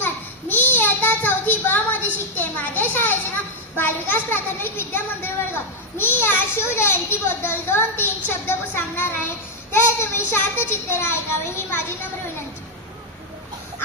खान. मी इयत्ता 4थी ब मध्ये शिकते. माझ्या शाळेचे नाव बालविकास प्राथमिक विद्या मंदिर वडगाव. मी या शिवजयंतीबद्दल 2-3 शब्द सांगणार आहे. ते तुम्ही शांतचित्तेने ऐकावे ही माझी नम्र विनंती.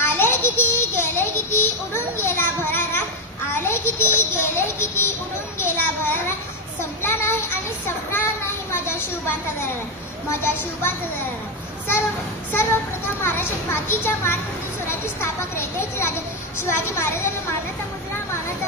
आले किती गेले किती उडून गेला भरारा. आले किती गेले किती उडून गेला भरारा. संपला नाही आणि संपणार नाही माझ्या शिवबांचा दरारा. माझ्या शिवबांचा दरारा. सर्वप्रथम महाराष्ट्रात मातीच्या मानमंदिर स्वराज्य स्थापक रयतेचे राजे शिवाजी महाराजांना मानाचा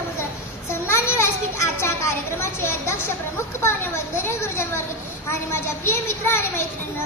मुद्रा. सन्माननीय व्यासपीठ आजच्या कार्यक्रमाचे अध्यक्ष, प्रमुख पाहुणे, वंदनीय गुरुजन वर्ग आणि माझ्या प्रिय मित्र आणि मैत्रिणींनो,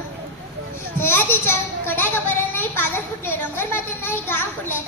सह्याद्रीच्या कड्यापर्यंत पादर फुटले, डोंगर माते नाही गाव फुटले,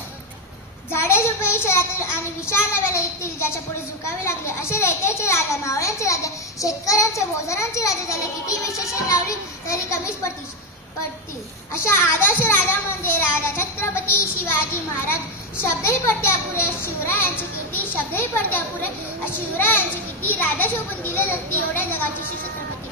झाडे झुडपे शहरातील आणि विशाल नव्याला येतील ज्याच्या पुढे झुकावे लागले. असे रयतेचे राजा, मावळ्यांचे राजा, शेतकऱ्यांचे भोजनांचे राजा त्याला किती विशेषण लावली तरी कमीच पडतील. अशा आदर्श राजा म्हणजे राजा छत्रपती शिवाजी महाराज. शब्दही पडते अपुरे शिवरायांची कीर्ती. शब्दही पडते अपुरे शिवरायांची कीर्ती. राजा शोभून दिले जाते एवढ्या जगाची श्रीछत्रपती.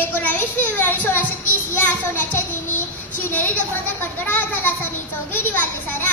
19 फेब्रुवारी 1630 या सोन्याच्या दिनी शिवनेरी जगण्याचा कडकडाट झाला. सनी चौघेडी वाजले. साऱ्या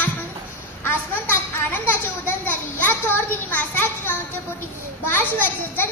आसमंतात आनंदाची उधन झाली. या थोर दिनी मासाच्या पोटी बाळ शिवाजीचा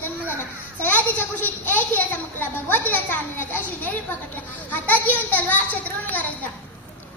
जन्म झाला. सह्याद्रीच्या कुशीत एक हिरा चमकला. भगवतीला चांदण्याचा शिवनेरी पकडला. हातात घेऊन तलवार शत्रूने गरजला.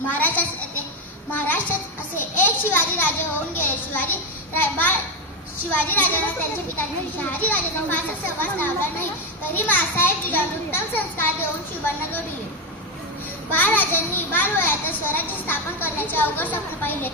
महाराष्ट्रात असे एक शिवाजी राजे होऊन गेले. शिवाजी राजांना त्यांच्या पित्याने शहाजी राजांना फारसा सहवास लाभला नाही तरी मासाहेब जिजाऊंनी उत्तम संस्कार देऊन शिवांना जोडले. बाळराजांनी बालवयात स्वराज्य स्थापन करण्याचे अवघड स्वप्न पाहिले.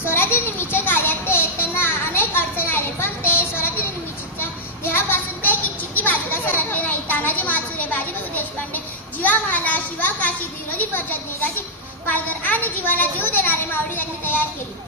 स्वराज्य निर्मितीच्या कार्यात त्यांना अनेक अडचणी आले, पण ते स्वराज्य निर्मितीच्या देहापासून ते किंचितही बाजूला सरकले नाही. तानाजी मालुसरे, बाजीप्रभू देशपांडे, जीवा महाला, शिवा काशी, विनोदी परिषद, नेताजी पालकर आणि जीवाला जीव देणारे मावळे त्यांनी तयार केले.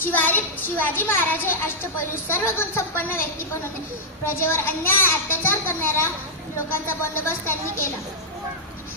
शिवाजी महाराज हे अष्टपैलू सर्व गुण संपन्न व्यक्ती पण होते. प्रजेवर अन्याय अत्याचार करणाऱ्या लोकांचा बंदोबस्त त्यांनी केला.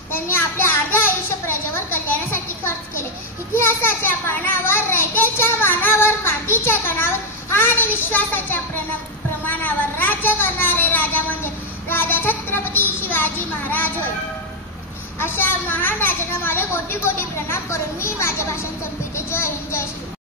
त्यांनी आपले अर्धे आयुष्य प्रजेवर कल्याणासाठी खर्च केले. इतिहासाच्या पानावर, रयतेच्या मानावर, मातीच्या कणावर आणि विश्वासाच्या प्रमाणावर राज्य करणारे राजा म्हणजे राजा छत्रपती शिवाजी महाराज होय. अशा महान राजांना माझे कोटी कोटी प्रणाम करून मी माझे भाषण संपविते. जय हिंद, जय श्री.